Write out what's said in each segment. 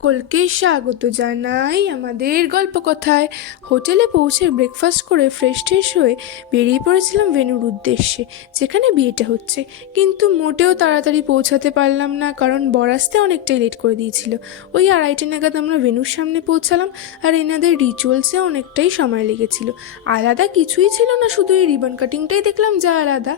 সকলকে স্বাগত জানাই আমাদের গল্প কথায়। হোটেলে পৌঁছে ব্রেকফাস্ট করে ফ্রেশ হয়ে বেরিয়ে পড়েছিলাম ভেন্যুর উদ্দেশ্যে, যেখানে বিয়েটা হচ্ছে। কিন্তু মোটেও তাড়াতাড়ি পৌঁছাতে পারলাম না, কারণ বর আসতে অনেকটাই লেট করে দিয়েছিল। ওই 2:30 নাগাদ আমরা ভেন্যুর সামনে পৌঁছালাম, আর এনাদের রিচুয়ালসে অনেকটাই সময় লেগেছিল। আলাদা কিছুই ছিল না, শুধু এই রিবন কাটিংটাই দেখলাম যা আলাদা।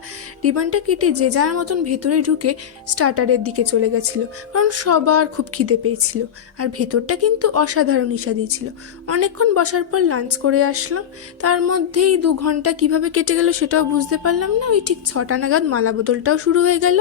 রিবনটা কেটে যে যার মতন ভেতরে ঢুকে স্টার্টারের দিকে চলে গেছিলো, কারণ সবার খুব খিদে পেয়েছিল। আর ভেতরটা কিন্তু অসাধারণ ইস্বাদি ছিল। অনেকক্ষণ বসার পর লাঞ্চ করে আসলাম। তার মধ্যেই 2 ঘন্টা কিভাবে কেটে গেল সেটাও বুঝতে পারলাম না। ওই ঠিক 6টা নাগাদ মালা বদলটাও শুরু হয়ে গেল।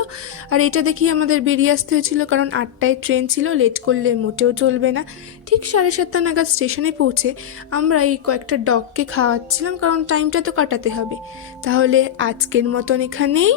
আর এটা দেখি আমাদের বেরিয়ে আসতে হয়েছিল, কারণ 8টায় ট্রেন ছিল, লেট করলে মোটেও চলবে না। ঠিক 7:30 নাগাদ স্টেশনে পৌঁছে আমরা এই কয়েকটা ডগকে খাওয়াচ্ছিলাম, কারণ টাইমটা তো কাটাতে হবে। তাহলে আজকের মতন এখানেই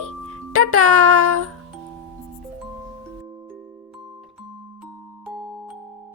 টাটা।